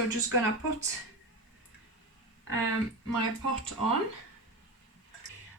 So just gonna put my pot on.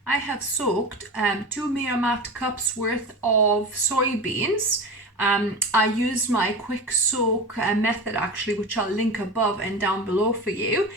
I have soaked 2 MioMat cups worth of soybeans. I used my quick soak method actually, which I'll link above and down below for you.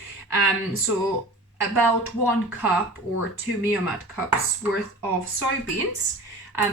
So about 1 cup or 2 MioMat cups worth of soybeans.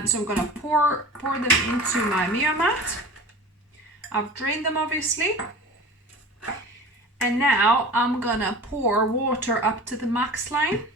So I'm gonna pour them into my MioMat. I've drained them obviously. And now I'm gonna pour water up to the max line.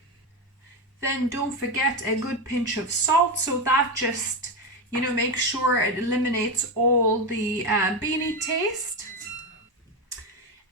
Then don't forget a good pinch of salt, so that just, you know, make sure it eliminates all the beanie taste.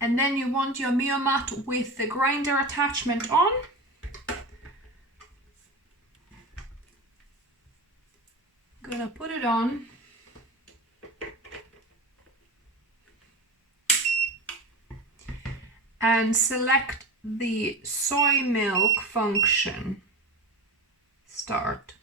And then you want your MioMat with the grinder attachment on. Gonna put it on. And select the soy milk function. Start.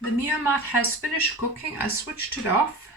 The MioMat has finished cooking. I switched it off.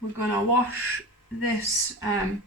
We're gonna wash this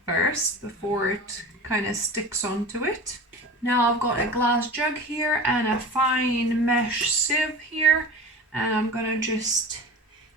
first before it kind of sticks onto it. Now I've got a glass jug here and a fine mesh sieve here, and I'm gonna just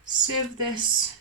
sieve this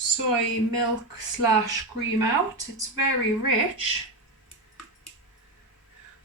soy milk / cream out. It's very rich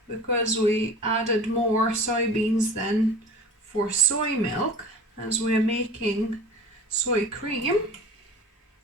because we added more soybeans than for soy milk, as we're making soy cream.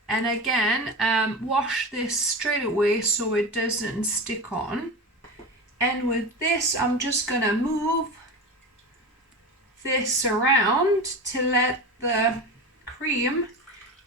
And again, wash this straight away so it doesn't stick on. And with this, I'm just gonna move this around to let the cream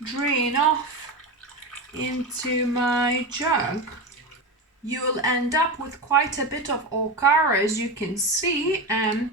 drain off into my jug. You'll end up with quite a bit of okara, as you can see, and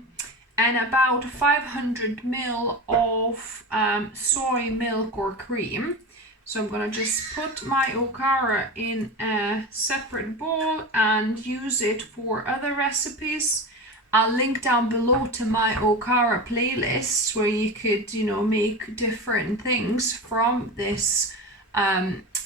about 500 ml of soy milk or cream. So I'm gonna just put my okara in a separate bowl and use it for other recipes. I'll link down below to my okara playlists where you could, you know, make different things from this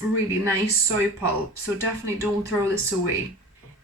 really nice soy pulp. So definitely don't throw this away.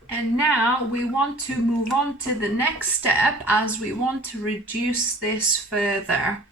And now we want to move on to the next step, as we want to reduce this further.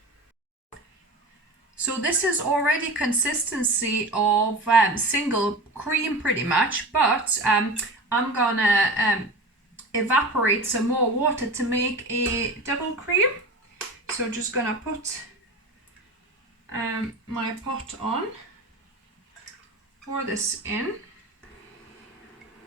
So this is already consistency of single cream pretty much, but I'm gonna evaporate some more water to make a double cream. So just gonna put my pot on, pour this in,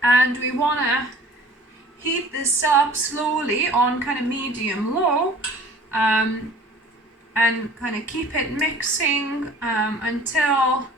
and we wanna heat this up slowly on kind of medium low, and kind of keep it mixing until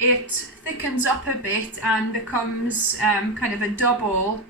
it thickens up a bit and becomes kind of a double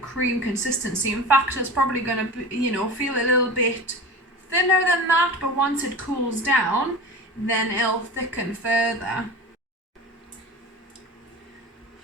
cream consistency. In fact, it's probably going to, you know, feel a little bit thinner than that, but once it cools down, then it'll thicken further.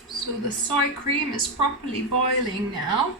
So the soy cream is properly boiling now.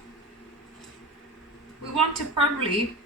We want to probably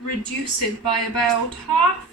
reduce it by about half.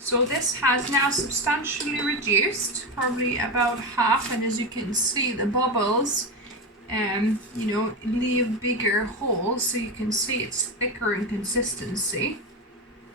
So this has now substantially reduced, probably about half, and as you can see, the bubbles you know, leave bigger holes, so you can see it's thicker in consistency.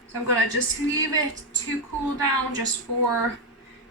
So I'm gonna just leave it to cool down just for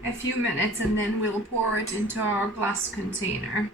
a few minutes, and then we'll pour it into our glass container.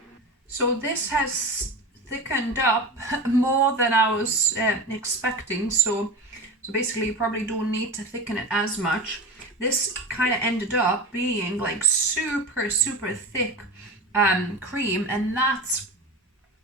So this has thickened up more than I was expecting, so basically you probably don't need to thicken it as much. This kind of ended up being like super thick cream, and that's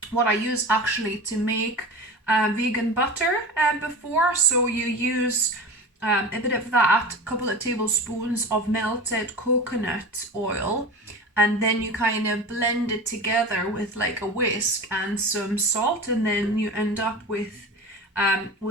what I use actually to make vegan butter before. So you use a bit of that, a couple of tablespoons of melted coconut oil, and then you kind of blend it together with like a whisk and some salt, and then you end up with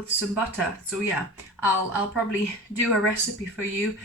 some butter. So yeah, I'll probably do a recipe for you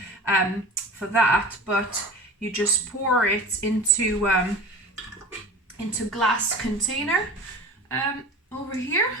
for that, but you just pour it into glass container over here.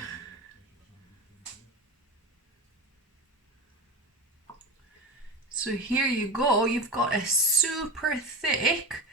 So here you go, you've got a super thick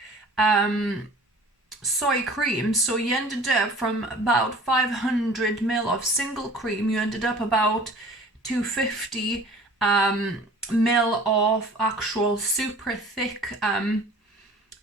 soy cream. So you ended up from about 500 ml of single cream, you ended up about 250 ml of actual super thick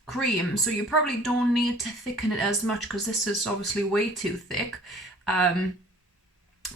cream. So you probably don't need to thicken it as much because this is obviously way too thick.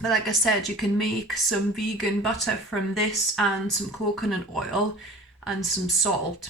But like I said, you can make some vegan butter from this and some coconut oil and some salt.